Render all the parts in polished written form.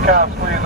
the cops, please.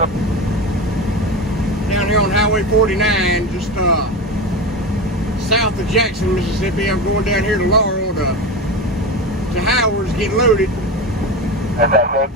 Down here on Highway 49, just south of Jackson, Mississippi. I'm going down here to Laurel to Howard's, getting loaded. That's that good.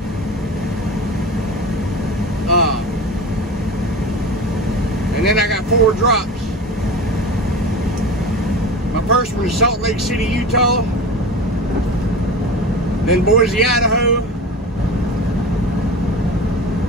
And then I got 4 drops. My first one is Salt Lake City, Utah. Then Boise, Idaho.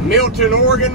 Milton, Oregon.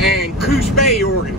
And Coos Bay, Oregon.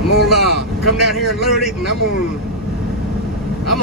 I'm gonna come down here and load it, and I'm gonna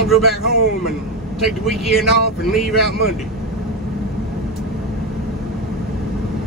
go back home and take the weekend off and leave out Monday.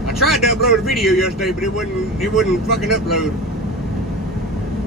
I tried to upload a video yesterday, but it wouldn't fucking upload.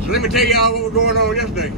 So let me tell y'all what was going on yesterday.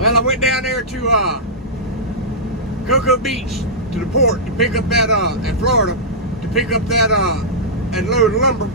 Well, I went down there to Cocoa Beach to the port to pick up that at Florida to pick up that load of lumber.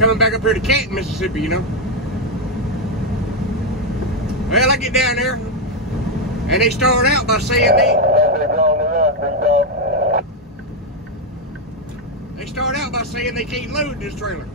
Coming back up here to Canton, Mississippi, you know. Well, I get down there, and they start out by saying they can't load this trailer.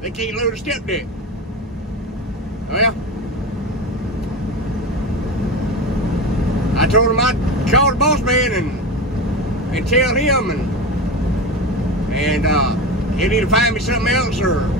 They can't load a step deck. Well, I told them I'd call the boss man and tell him, and he'll either find me something else or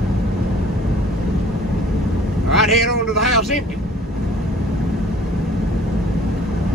I'd head on to the house empty.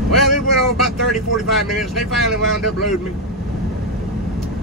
Well, it went on about 30-45 minutes. They finally wound up loading me.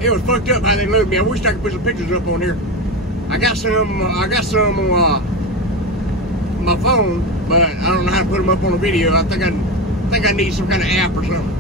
It was fucked up how they loaded me. I wish I could put some pictures up on here. I got some on my phone, but I don't know how to put them up on a video. I think I need some kind of app or something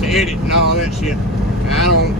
to edit and all that shit. I don't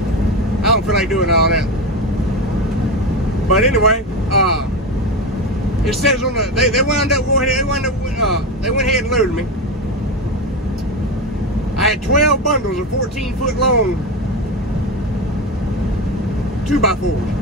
feel like doing all that. But anyway, it says on the they went ahead and loaded me. I had 12 bundles of 14-foot long 2x4s.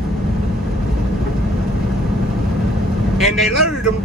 And they loaded them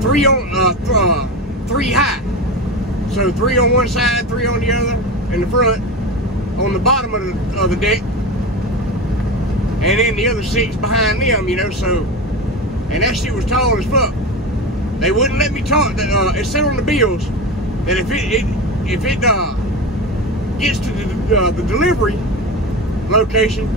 3 high. So 3 on one side, 3 on the other, in the front, on the bottom of the deck, and then the other 6 behind them, you know. So, and that shit was tall as fuck. They wouldn't let me talk. It said on the bills that if it gets to the delivery location,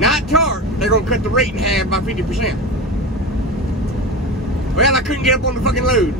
not tarp, they're gonna cut the rate in half by 50%. Well, I couldn't get up on the fucking load.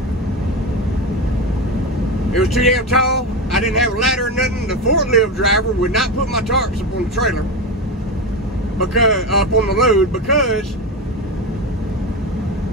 It was too damn tall. I didn't have a ladder or nothing. The forklift driver would not put my tarps up on the trailer, up on the load, because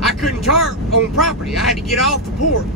I couldn't tarp on property. I had to get off the port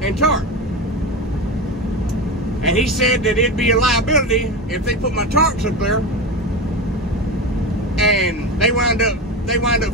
and tarp. And he said that it'd be a liability if they put my tarps up there and they wind up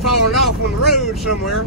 falling off on the road somewhere.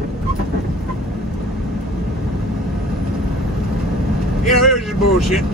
You know, it was just bullshit.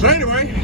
So anyway,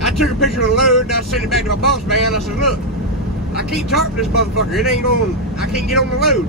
I took a picture of the load and I sent it back to my boss man. I said, look, I can't tarp this motherfucker. I can't get on the load.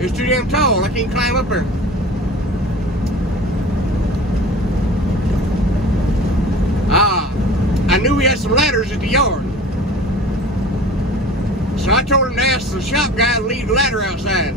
It's too damn tall. I can't climb up there. I knew we had some ladders at the yard. So I told him to ask the shop guy to leave the ladder outside.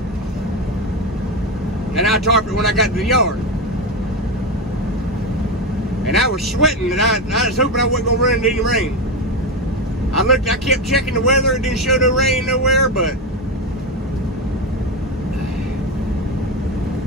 And I tarped it when I got to the yard. And I was sweating, and I was hoping I wasn't going to run into any rain. I kept checking the weather. It didn't show no rain nowhere, but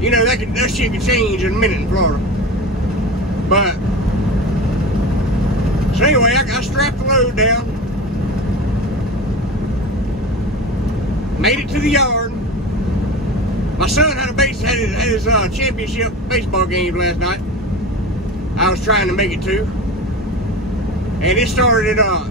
you know, that shit could change in a minute in Florida. But so anyway, I strapped the load down, made it to the yard. My son had his championship baseball game last night. I was trying to make it to, and it started at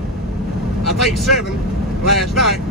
I think 7 last night.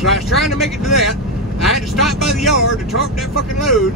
So I was trying to make it to that. I had to stop by the yard to tarp that fucking load.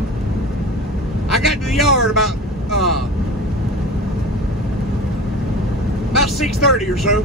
I got to the yard about 6:30 or so.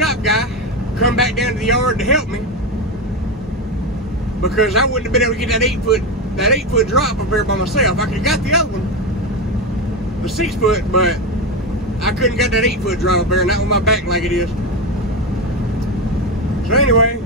shop guy come back down to the yard to help me, because I wouldn't have been able to get that 8-foot drop up there by myself. I could have got the other one, the 6-foot, but I couldn't get that 8-foot drop up there, not with my back like it is. So anyway,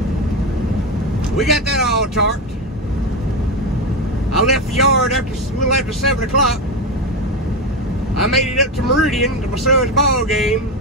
we got that all tarped. I left the yard a little after 7 o'clock. I made it up to Meridian to my son's ball game,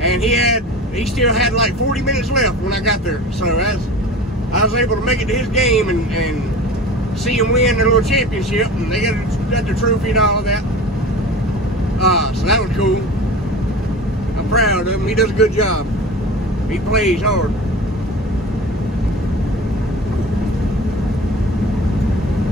and he still had like 40 minutes left when I got there. So I was able to make it to his game and see him win their little championship, and they got the trophy and all of that. So that was cool. I'm proud of him. He does a good job. He plays hard.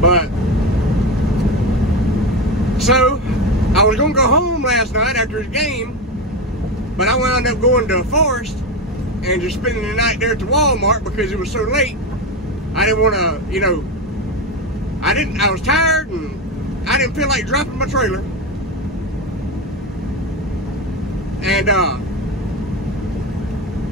But so I was gonna go home last night after his game, but I wound up going to Forest and just spending the night there at the Walmart because it was so late. I didn't want to, you know, I was tired and I didn't feel like dropping my trailer. And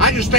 I just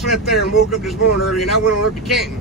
slept there and woke up this morning early, and I went on up to Canton.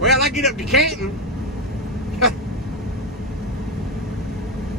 Well, I get up to Canton,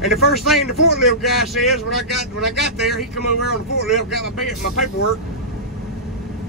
and the first thing the forklift guy says when I got there, he come over on the forklift, got my paperwork.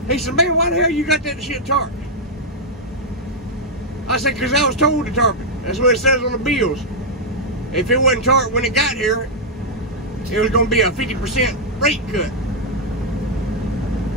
He said, "Man, why the hell you got that shit tarped?" I said, "Because I was told to tarp it. That's what it says on the bills. If it wasn't tarped when it got here, it was going to be a 50% rate cut."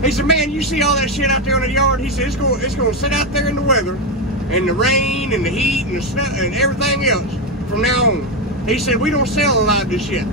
He said, "Man, you see all that shit out there in the yard?" He said, it's going to sit out there in the weather and the rain and the heat and the snow and everything else from now on." He said, "We don't sell a lot of this shit."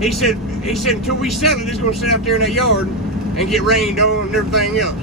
He said until we sell it, it's going to sit out there in that yard and get rained on and everything else.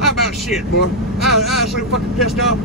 How about shit, boy? I was so fucking pissed off.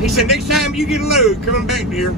He said, "Next time you get a load coming back here,"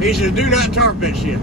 he says, "do not tarp that shit."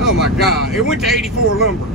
Oh my God, it went to 84 lumber.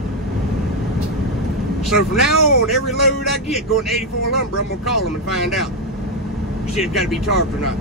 So from now on, every load I get going to 84 lumber, I'm gonna call them and find out if shit's got to be tarped or not.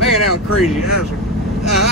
Man, that was crazy. I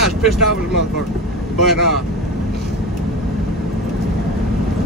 was pissed off as a motherfucker.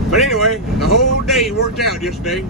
But anyway, the whole day worked out yesterday.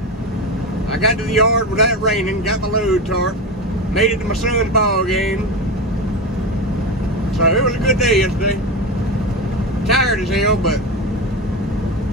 I got to the yard without it raining, got my load tarped, made it to my son's ball game. So it was a good day yesterday. Tired as hell, but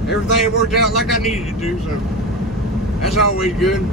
everything worked out like I needed it to, so that's always good.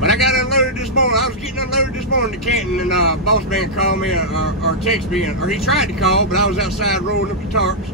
But I got unloaded this morning. I was getting unloaded this morning to Canton, and boss man called me or text me, or he tried to call, but I was outside rolling up the tarps.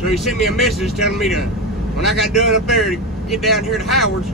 So he sent me a message telling me to, when I got done up there, to get down here to Howard's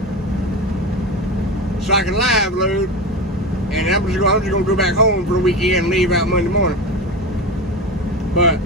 so I can live load. And I'm just going to go back home for the weekend and leave out Monday morning. But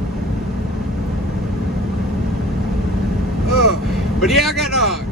yeah, I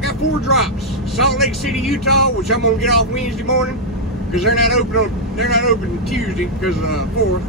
got 4 drops. Salt Lake City, Utah, which I'm gonna get off Wednesday morning because they're not open Tuesday because of the 4th.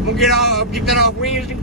I'm gonna get that off Wednesday.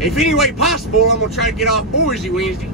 If any way possible, I'm gonna try to get off Boise Wednesday.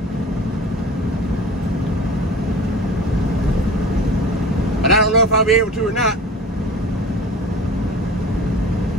But I don't know if I'll be able to or not.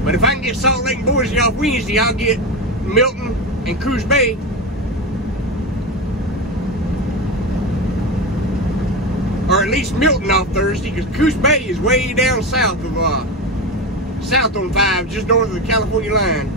But if I can get Salt Lake and Boise off Wednesday, I'll get Milton and Coos Bay. Or at least Milton off Thursday, because Coos Bay is way down south on 5, just north of the California line.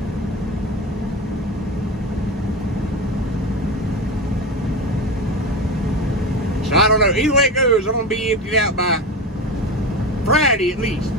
So I don't know. Either way it goes, I'm going to be emptied out by Friday at least.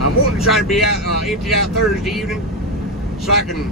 I'm wanting to try to be out, emptied out Thursday evening so I can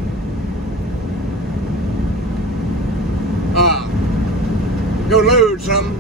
go load something.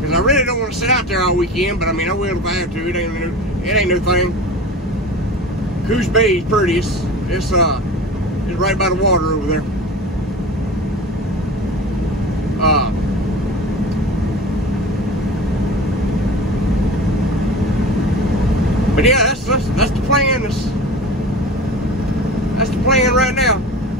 Because I really don't want to sit out there all weekend, but I mean, I will if I have to. It ain't no thing. Coos Bay is pretty. It's right by the water over there.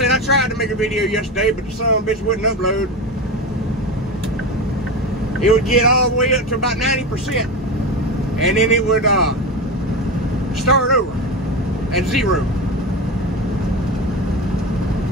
said, I tried to make a video yesterday, but the son of a bitch wouldn't upload. It would get all the way up to about 90%. And then it would start over at 0.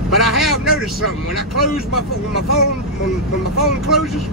But I have noticed something. When I close my phone, when my phone closes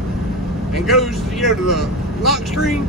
and goes, you know, to the lock screen,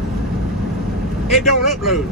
it don't upload.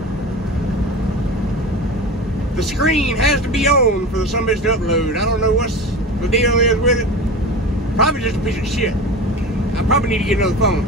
The screen has to be on for the son of a bitch to upload. I don't know what's the deal is with it. Probably just a piece of shit. I probably need to get another phone.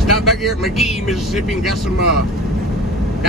Stop back here at McGee, Mississippi, and got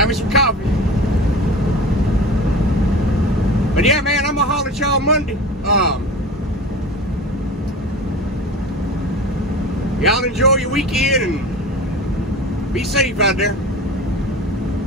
me some coffee. But yeah, man, I'm gonna holler at y'all Monday. Y'all enjoy your weekend and be safe out there.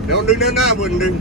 Don't do nothing I wouldn't do.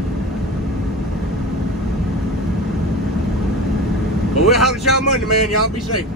But we'll holler at y'all Monday, man. Y'all be safe.